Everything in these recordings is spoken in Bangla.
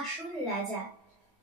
আসল রাজা।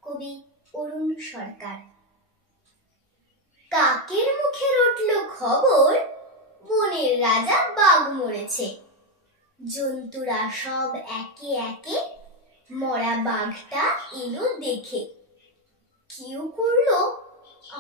কবি অরুণ সরকার। কাকের মুখে রটল খবর, বনের রাজা বাঘ মরেছে। জন্তুরা সব একে একে মরা বাঘটা এলো দেখে। কেউ করলো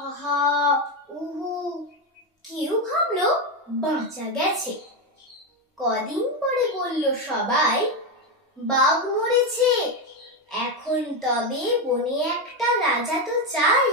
আহা উহু, কেউ ভাবলো বাঁচা গেছে। কদিন পরে বলল সবাই, বাঘ মরেছে, এখন তবে বনে একটা রাজা তো চাই।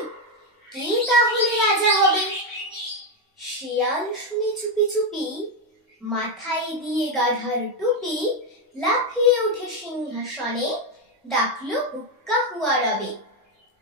কে তাহলে রাজা হবে? শিয়াল শুনে চুপি চুপি, মাথায় দিয়ে গাধার টুপি, লাফিয়ে উঠে সিংহাসনে, ডাকলো হুক্কা হুয়া রবে।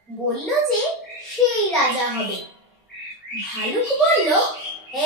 বলল যে সেই রাজা হবে। ভালুক বলল,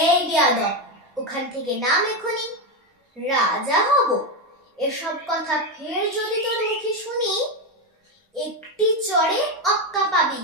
এই বেয়াদব, ওখান থেকে নাম এখনি। রাজা হব এসব কথা ফের যদি তোর মুখে শুনি, একটি চড়ে অক্কা পাবি,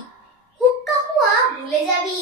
হুক্কা হুয়া ভুলে যাবি।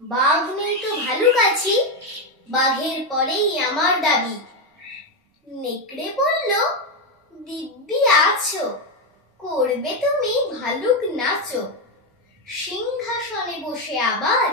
বাঘ নেই তো ভালুক আছি, বাঘের পরেই আমার দাবি। নেকড়ে বলল, দিব্যি আছো, করবে তুমি ভালুক নাচো। সিংহাসনে বসে আবার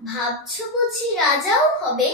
ভাবছো বুঝি রাজাও হবে?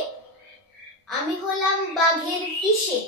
আমি হলাম বাঘের পিসে,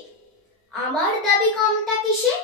আমার দাবি কমটা কিসে?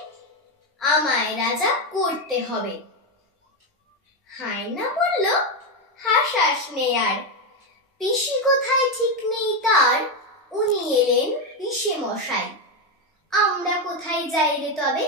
আমায় রাজা করতে হবে। হায়না বলল, হাসাস নে আর, পিসি কোথায় ঠিক নেই তার, উনি এলেন পিসে মশাই। আমরা কোথায় যাই রে তবে,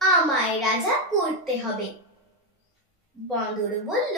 আমায় রাজা করতে হবে। বাঁদর বলল,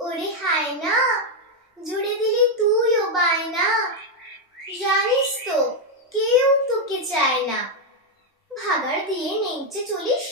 ওরে হায়না, জুড়ে দিলি তুইও বায়না, জানিস তো কেউ তোকে চায় না। ভাগাড় দিয়ে নেংচে চলিস,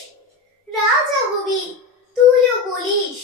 রাজা হবি তুইও বলিস।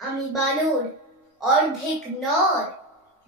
আমি বানর, অর্ধেক নর,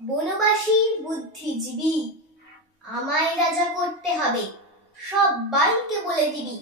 বনবাসী বুদ্ধিজীবী, আমায় রাজা করতে হবে, সব্বাইকে বলে দিবি।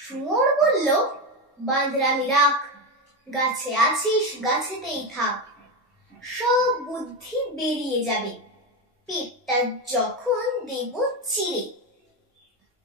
শুয়োর বলল, বাঁদরামি রাখ, গাছে আছিস গাছেতেই থাক, সব বুদ্ধি বেরিয়ে যাবে, পেটটা যখন দেব চিরে।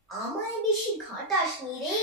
আমায় বেশি ঘাঁটাস নি রে,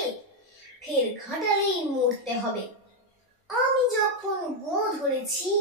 ফের ঘাঁটালেই মরতে হবে। আমি যখন গো ধরেছি,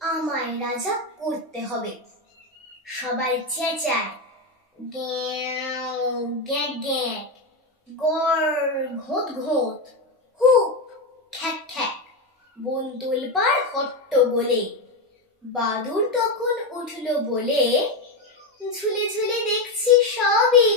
আমায় রাজা করতে হবে। সবাই চেঁচায়, গ্যাঁ গ্যাঁ গ্যাঁ, গড় ঘোঁত ঘোঁত, হুক খ্যাক খ্যাক, বন তোলপাড় হট্টগোলে। বাদুর তখন উঠল বলে, ঝুলে ঝুলে দেখছি সবই,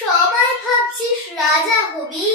সবাই ভাবছিস রাজা হবি।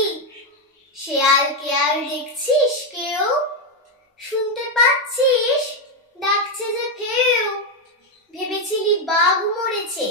শেয়ালকে আর দেখছিস কেউ, শুনতে পাচ্ছিস ডাকছে যে ফেউ। ভেবেছিলি বাঘ মরেছে,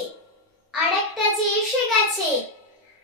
আর একটা যে এসে গেছে,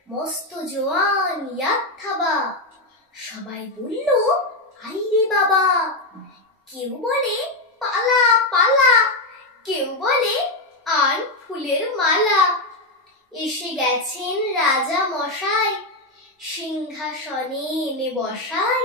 মস্ত জোয়ান ইয়াত্থাবা। সবাই বলল, আইরে বাবা। কেউ বলে পালা পালা, কেউ বলে আন ফুলের মালা। এসে গেছেন রাজা মশাই, সিংহাসনে এনে বসাই।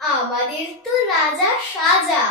আমাদের তো রাজা সাজা,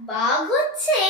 বাঘ হচ্ছে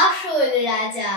আসল রাজা।